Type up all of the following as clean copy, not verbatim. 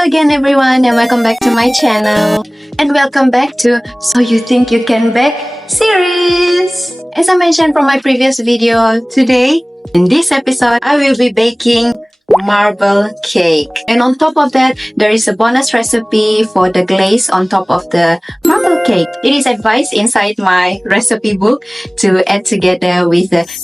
Hello again everyone and welcome back to my channel. And welcome back to So You Think You Can Bake series. As I mentioned from my previous video, today in this episode I will be baking marble cake. And on top of that, there is a bonus recipe for the glaze on top of the marble cake. It is advised inside my recipe book to add together with the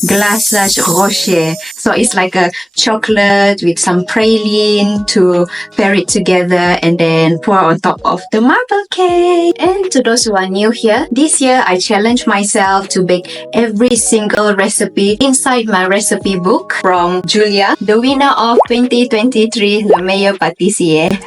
glaçage rocher. So it's like a chocolate with some praline to pair it together and then pour on top of the marble cake. And to those who are new here, this year I challenged myself to bake every single recipe inside my recipe book from Julia, the winner of 2023 Le Meilleur Pâtissierby.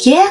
Yeah?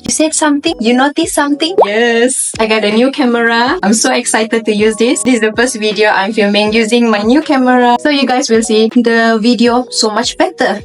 You said something? You noticed something? Yes! I got a new camera. I'm so excited to use this. This is the first video I'm filming using my new camera. So you guys will see the video so much better.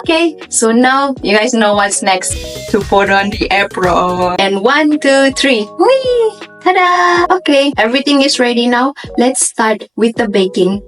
Okay, so now you guys know what's next. To put on the apron. And 1, 2, 3. Whee! Ta-da! Okay, everything is ready now. Let's start with the baking.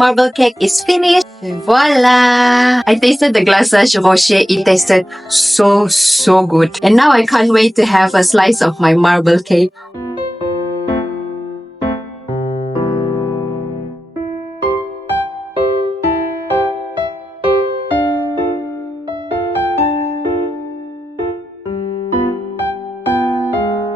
marble cake is finished. Voila! I tasted the glaçage rocher. It tasted so good. And now I can't wait to have a slice of my marble cake.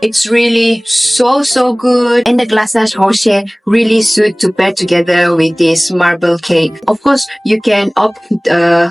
It's really so good, and the glaçage rocher really suit to pair together with this marble cake. Of course, you can opt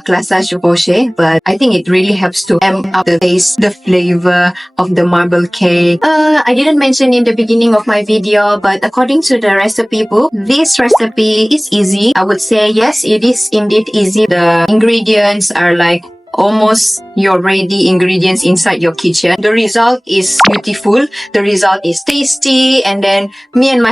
glaçage rocher, but I think it really helps to amp up the taste, the flavor of the marble cake. I didn't mention in the beginning of my video, but according to the recipe book, this recipe is easy. I would say yes, it is indeed easy. The ingredients are like almost your ready ingredients inside your kitchen. The result is beautiful. The result is tasty. And then me and my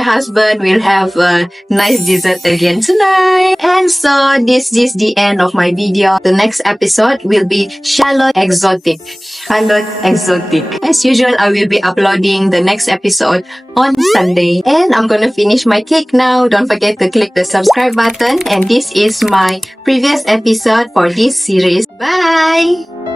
husband will have a nice dessert again tonight. And so this is the end of my video. The next episode will be Shallot Exotic. Shallot Exotic. As usual, I will be uploading the next episode on Sunday. And I'm gonna finish my cake now. Don't forget to click the subscribe button. And this is my previous episode for this series. Bye!